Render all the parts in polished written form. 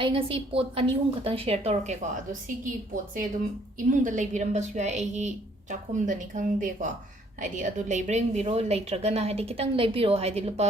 ꯑꯩ ꯉꯁꯤ ꯄꯣꯠ ꯑꯅꯤ ꯑꯍꯨꯝ ꯈꯛꯇꯪ ꯁꯦꯌꯔ ꯇꯧꯔꯛꯀꯦꯀꯣ ꯑꯗꯣ ꯁꯤꯒꯤ ꯄꯣꯠꯁꯦ ꯑꯗꯨꯝ ꯏꯃꯨꯡꯗ ꯂꯩꯕꯤꯔꯝꯕꯁꯨ ꯌꯥꯏ ꯑꯩꯒꯤ ꯆꯥꯛꯈꯨꯝꯗꯅꯤ ꯈꯪꯗꯦꯀꯣ ꯍꯥꯏꯗꯤ ꯑꯗꯨ ꯂꯩꯕ꯭ꯔꯥ ꯌꯦꯡꯕꯤꯔꯣ ꯂꯩꯇ꯭ꯔꯒꯅ ꯍꯥꯏꯗꯤ ꯈꯤꯇꯪ ꯂꯩꯕꯤꯔꯣ ꯍꯥꯏꯗꯤ ꯂꯨꯄꯥ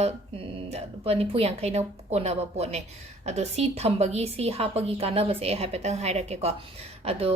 ꯅꯤꯐꯨ ꯌꯥꯡꯈꯩꯅ ꯀꯣꯟꯅꯕ ꯄꯣꯠꯅꯦ ꯑꯗꯣ ꯁꯤ ꯊꯝꯕꯒꯤ ꯁꯤ ꯍꯥꯞꯄꯒꯤ ꯀꯥꯟꯅꯕꯁꯦ ꯑꯩ ꯍꯥꯏꯐꯦꯠꯇꯪ ꯍꯥꯏꯔꯛꯀꯦꯀꯣ ꯑꯗꯣ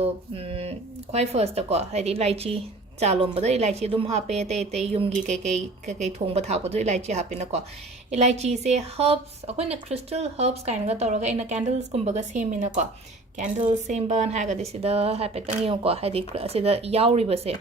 ꯈ꯭ꯋꯥꯏ ꯐꯥꯔꯁꯇꯀꯣ ꯍꯥꯏꯗꯤ ꯏꯂꯥꯏꯆꯤ ꯆꯥ ꯂꯣꯟꯕꯗ ꯏꯂꯥꯏꯆꯤ ꯑꯗꯨꯝ ꯍꯥꯞꯄꯦ ꯑꯇꯩ ꯑꯇꯩ ꯌꯨꯝꯒꯤ ꯀꯩꯀꯩ ꯊꯣꯡꯕ ꯊꯥꯛꯄꯗꯣ ꯏꯂꯥꯏꯆꯤ ꯍꯥꯞꯄꯤꯅꯀꯣ ꯏꯂꯥꯏꯆꯤꯁꯦ ꯍꯔꯕꯁ ꯑꯩꯈꯣꯏꯅ ꯈ꯭ꯔꯤꯁꯇꯜ ꯍꯔꯕꯁ ꯀꯥꯏꯅꯒ ꯇꯧꯔꯒ ꯑꯩꯅ ꯀꯦꯟꯗꯜꯁꯀꯨꯝꯕꯒ ꯁꯦꯝꯃꯤꯅꯀꯣ ꯀꯦꯟꯗꯜ ꯁꯦꯝꯕꯅ ꯍꯥꯏꯔꯒꯗꯤ ꯁꯤꯗ ꯍꯥꯏꯐꯦꯠꯇꯪ ꯌꯦꯡꯉꯨꯀꯣ ꯍꯥꯏꯗꯤ ꯑꯁꯤꯗ ꯌꯥꯎꯔꯤꯕꯁꯦ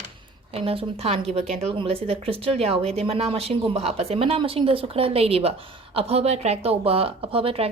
ꯑꯩꯅ ꯁꯨꯝ ꯊꯥꯟꯈꯤꯕ ꯀꯦꯟꯗꯜꯒꯨꯝꯕꯗ ꯁꯤꯗ ꯈ꯭ꯔꯤꯁꯇꯜ ꯌꯥꯎꯋꯦ ꯑꯗꯩ ꯃꯅꯥ ꯃꯁꯤꯡꯒꯨꯝꯕ ꯍꯥꯞꯄꯁꯦ ꯃꯅꯥ ꯃꯁꯤꯡꯗꯁꯨ ꯈꯔ ꯂꯩꯔꯤꯕ ꯑꯐꯕ ꯑꯦꯇ꯭ꯔꯦꯛ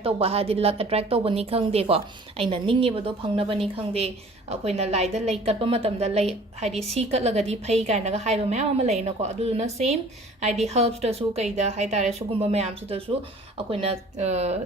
ꯇꯧꯕ ꯍꯥꯏꯗꯤ ꯂꯛ ꯑꯦꯇ꯭ꯔꯦꯛ ꯇꯧꯕꯅꯤ ꯈꯪꯗꯦꯀꯣ ꯑꯩꯅ ꯅꯤꯡꯉꯤꯕꯗꯣ ꯐꯪꯅꯕꯅꯤ ꯈꯪꯗꯦ ꯑꯩꯈꯣꯏꯅ ꯂꯥꯏꯗ ꯂꯩ ꯀꯠꯄ ꯃꯇꯝꯗ ꯂꯩ ꯍꯥꯏꯗꯤ ꯁꯤ ꯀꯠꯂꯒꯗꯤ ꯐꯩ ꯀꯥꯏꯅꯒ ꯍꯥꯏꯕ ꯃꯌꯥꯝ ꯑꯃ ꯂꯩꯅꯀꯣ ꯑꯗꯨꯗꯨꯅ ꯁꯦꯝ ꯍꯥꯏꯗꯤ ꯍꯔꯕꯁꯇꯁꯨ ꯀꯩꯗ ꯍꯥꯏꯇꯥꯔꯦ ꯁꯤꯒꯨꯝꯕ ꯃꯌꯥꯝꯁꯤꯗꯁꯨ ꯑꯩꯈꯣꯏꯅ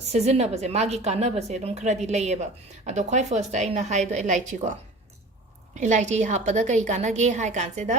ꯁꯤꯖꯤꯟꯅꯕꯁꯦ ꯃꯥꯒꯤ ꯀꯥꯟꯅꯕꯁꯦ ꯑꯗꯨꯝ ꯈꯔꯗꯤ ꯂꯩꯌꯦꯕ ꯑꯗꯣ ꯈ꯭ꯋꯥꯏ ꯐꯥꯔꯁꯇ ꯑꯩꯅ ꯍꯥꯏꯗꯣ ꯏꯂꯥꯏꯆꯤꯀꯣ ꯏꯂꯥꯏꯆꯤ ꯍꯥꯞꯄꯗ ꯀꯩ ꯀꯥꯟꯅꯒꯦ ꯍꯥꯏ ꯀꯥꯟꯁꯤꯗ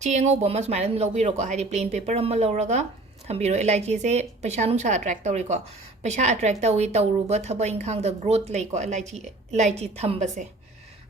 ꯆꯦ ꯑꯉꯧꯕ ꯑꯃ ꯁꯨꯃꯥꯏꯅ ꯑꯗꯨꯝ ꯂꯧꯕꯤꯔꯣꯀꯣ ꯍꯥꯏꯗꯤ ꯄ꯭ꯂꯦꯟ ꯄꯦꯄꯔ ꯑꯃ ꯂꯧꯔꯒ ꯊꯝꯕꯤꯔꯣ ꯏꯂꯥꯏꯆꯤꯁꯦ ꯄꯩꯁꯥ ꯅꯨꯡꯁꯥ ꯑꯦꯇ꯭ꯔꯦꯛ ꯇꯧꯔꯤꯀꯣ ꯄꯩꯁꯥ ꯑꯦꯇ꯭ꯔꯦꯛ ꯇꯧꯏ ꯇꯧꯔꯨꯕ ꯊꯕꯛ ꯏꯪꯈꯥꯡꯗ ꯒ꯭ꯔꯣꯠ ꯂꯩꯀꯣ ꯏꯂꯥꯏꯆꯤ ꯊꯝꯕꯁꯦ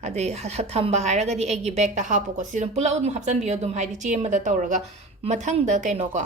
ꯑꯗꯩ ꯊꯝꯕ ꯍꯥꯏꯔꯒꯗꯤ ꯑꯩꯒꯤ ꯕꯦꯛꯇ ꯍꯥꯞꯄꯣꯀꯣ ꯁꯤ ꯑꯗꯨꯝ ꯄꯨꯂꯞ ꯑꯗꯨم ꯍꯥꯞꯆꯤꯟꯕꯤꯌꯣ ꯑꯗꯨꯝ ꯍꯥꯏꯗꯤ ꯆꯦ ꯑꯃꯗ ꯇꯧꯔꯒ ꯃꯊꯪꯗ ꯀꯩꯅꯣꯀꯣ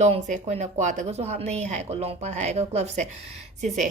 ꯂꯣꯡꯁꯦ ꯑꯩꯈꯣꯏꯅ ꯀ꯭ꯋꯥꯗꯒꯁꯨ ꯍꯥꯞꯅꯩ ꯍꯥꯏꯀꯣ ꯂꯣꯡꯄꯥꯟ ꯍꯥꯏꯔꯒ ꯀ꯭ꯂꯕꯁꯦ ꯁꯤꯁꯦ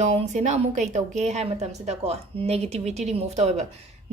ꯂꯣꯡꯁꯤꯅ ꯑꯃꯨꯛ ꯀꯩ ꯇꯧꯒꯦ ꯍꯥꯏ ꯃꯇꯝꯁꯤꯗꯀꯣ ꯅꯦꯒꯦꯇꯤꯕꯤꯇꯤ ꯔꯤꯃꯨꯚ ꯇꯧꯋꯦꯕ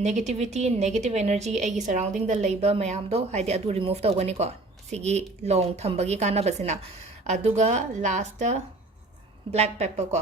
ꯅꯦꯒꯦꯇꯤቭ ꯑꯦꯅꯔꯖꯤ ꯑꯩꯒꯤ ꯁꯔꯥꯎꯟꯗꯤꯡꯗ ꯂꯩꯕ ꯃꯌꯥꯝꯗꯣ ꯍꯥꯏꯗꯤ ꯑꯗꯨ ꯔꯤꯃꯨꯚ ꯇꯧꯒꯅꯤꯀꯣ ꯁꯤꯒꯤ ꯂꯣꯡ ꯊꯝꯕꯒꯤ ꯀꯥꯟꯅꯕꯁꯤꯅ ꯑꯗꯨꯒ ꯂꯥꯁꯇ ꯕ꯭ꯂꯦꯛ ꯄꯦꯄꯔ ꯀꯣ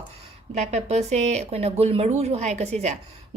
ꯕ꯭ꯂꯦꯛ ꯄꯦꯄꯔꯁꯦ ꯑꯩꯈꯣꯏꯅ ꯒꯨꯜ ꯃꯔꯨꯁꯨ ꯍꯥꯏꯀꯣ ꯁꯤꯁꯦ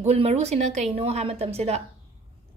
ꯒꯨꯜ ꯃꯔꯨꯁꯤꯅ ꯀꯩꯅꯣ ꯍꯥꯏ ꯃꯇꯝꯁꯤꯗ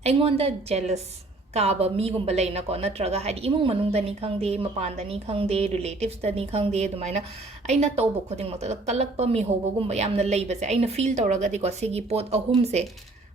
ꯑꯩꯉꯣꯟꯗ ꯖꯦꯂꯁ ꯀꯥꯕ ꯃꯤꯒꯨꯝꯕ ꯂꯩꯅꯀꯣ ꯅꯠꯇ꯭ꯔꯒ ꯍꯥꯏꯗꯤ ꯏꯃꯨꯡ ꯃꯅꯨꯡꯗꯅꯤ ꯈꯪꯗꯦ ꯃꯄꯥꯟꯗꯅꯤ ꯈꯪꯗꯦ ꯔꯤꯂꯦꯇꯤቭꯁꯇꯅꯤ ꯈꯪꯗꯦ ꯑꯗꯨꯃꯥꯏꯅ ꯑꯩꯅ ꯇꯧꯕ ꯈꯨꯗꯤꯡꯃꯛꯇꯗ ꯀꯜꯂꯛꯄ ꯃꯤꯍꯧꯕꯒꯨꯝꯕ ꯌꯥꯝꯅ ꯂꯩꯕꯁꯦ ꯑꯩꯅ ꯐꯤꯜ ꯇꯧꯔꯒꯗꯤꯀꯣ ꯁꯤꯒꯤ ꯄꯣꯠ ꯑꯍꯨꯝꯁꯦ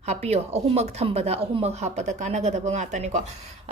ꯍꯥꯞꯄꯤꯌꯣ ꯑꯍꯨꯝꯃꯛ ꯊꯝꯕꯗ ꯑꯍꯨꯝꯃꯛ ꯍꯥꯞꯄꯗ ꯀꯥꯟꯅꯒꯗꯕ ꯉꯥꯛꯇꯅꯤꯀꯣ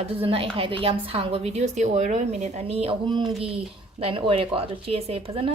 ꯑꯗꯨꯗꯨꯅ ꯑꯩ ꯍꯥꯏꯗꯣ ꯌꯥꯝ ꯁꯥꯡꯕ ꯚꯤꯗꯤꯑꯣꯁꯇꯤ ꯑꯣꯏꯔꯣꯏ ꯃꯤꯅꯤꯠ 2-3ꯒꯤ ꯑꯗꯨꯃꯥꯏꯅ ꯑꯣꯏꯔꯦꯀꯣ ꯑꯗꯣ ꯆꯦꯁꯦ ꯐꯖꯅ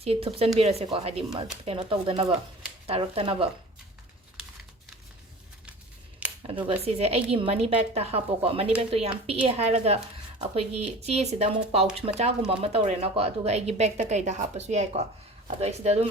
ꯁꯤ ꯊꯨꯞꯆꯟꯕꯤꯔꯁꯦꯀꯣ ꯍꯥꯏꯗꯤ ꯀꯩꯅꯣ ꯇꯧꯗꯅꯕ ꯇꯥꯔꯛꯇꯅꯕ ꯑꯗꯨꯒ ꯁꯤꯁꯦ ꯑꯩꯒꯤ ꯃꯅꯤ ꯕꯦꯛꯇ ꯍꯥꯞꯄꯣꯀꯣ ꯃꯅꯤ ꯕꯦꯛꯇꯣ ꯌꯥꯝ ꯄꯤꯛꯑꯦ ꯍꯥꯏꯔꯒ ꯑꯩꯈꯣꯏꯒꯤ ꯆꯦꯁꯤꯗ ꯑꯃꯨꯛ ꯄꯥꯎꯆ ꯃꯆꯥꯒꯨꯝꯕ ꯑꯃ ꯇꯧꯔꯦꯅꯀꯣ ꯑꯗꯨꯒ ꯑꯩꯒꯤ ꯕꯦꯛꯇ ꯀꯩꯗ ꯍꯥꯞꯄꯁꯨ ꯌꯥꯏꯀꯣ ꯑꯗꯣ ꯑꯩ ꯁꯤꯗ ꯑꯗꯨꯝ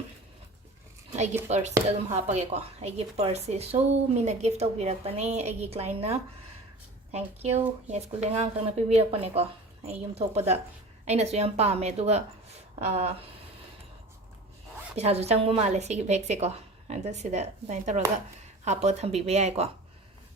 ꯑꯩꯒꯤ ꯄꯔꯁꯁꯤꯗ ꯑꯗꯨꯝ ꯍꯥꯞꯄꯒꯦꯀꯣ ꯑꯩꯒꯤ ꯄꯔꯁꯁꯤꯁꯨ ꯃꯤꯅ ꯒꯤꯐꯠ ꯇꯧꯕꯤꯔꯛꯄꯅꯦ ꯑꯩꯒꯤ ꯀ꯭ꯂꯥꯏꯟꯠꯅ ꯊꯦꯡꯛ ꯌꯨ ꯁ꯭ꯀꯨꯜꯗ ꯑꯉꯥꯡꯈꯛꯅ ꯄꯤꯕꯤꯔꯛꯄꯅꯦꯀꯣ ꯑꯩ ꯌꯨꯝꯊꯣꯛꯄꯗ ꯑꯩꯅꯁꯨ ꯌꯥꯝ ꯄꯥꯝꯃꯦ ꯑꯗꯨꯒ ꯄꯩꯁꯥꯁꯨ ꯆꯪꯕ ꯃꯥꯜꯂꯦ ꯁꯤꯒꯤ ꯕꯦꯛꯁꯦꯀꯣ ꯑꯗꯣ ꯁꯤꯗ ꯑꯗꯨꯃꯥꯏꯅ ꯇꯧꯔꯒ ꯍꯥꯞꯄꯒ ꯊꯝꯕꯤꯕ ꯌꯥꯏꯀꯣ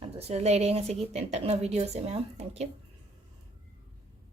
ꯑꯗꯣ ꯁꯤꯗ ꯂꯩꯔꯦ ꯉꯁꯤꯒꯤ ꯇꯦꯟꯇꯛꯅ ꯚꯤꯗꯤꯑꯣꯁꯦ ꯃꯌꯥꯝ ꯊꯦꯡꯛ ꯌꯨ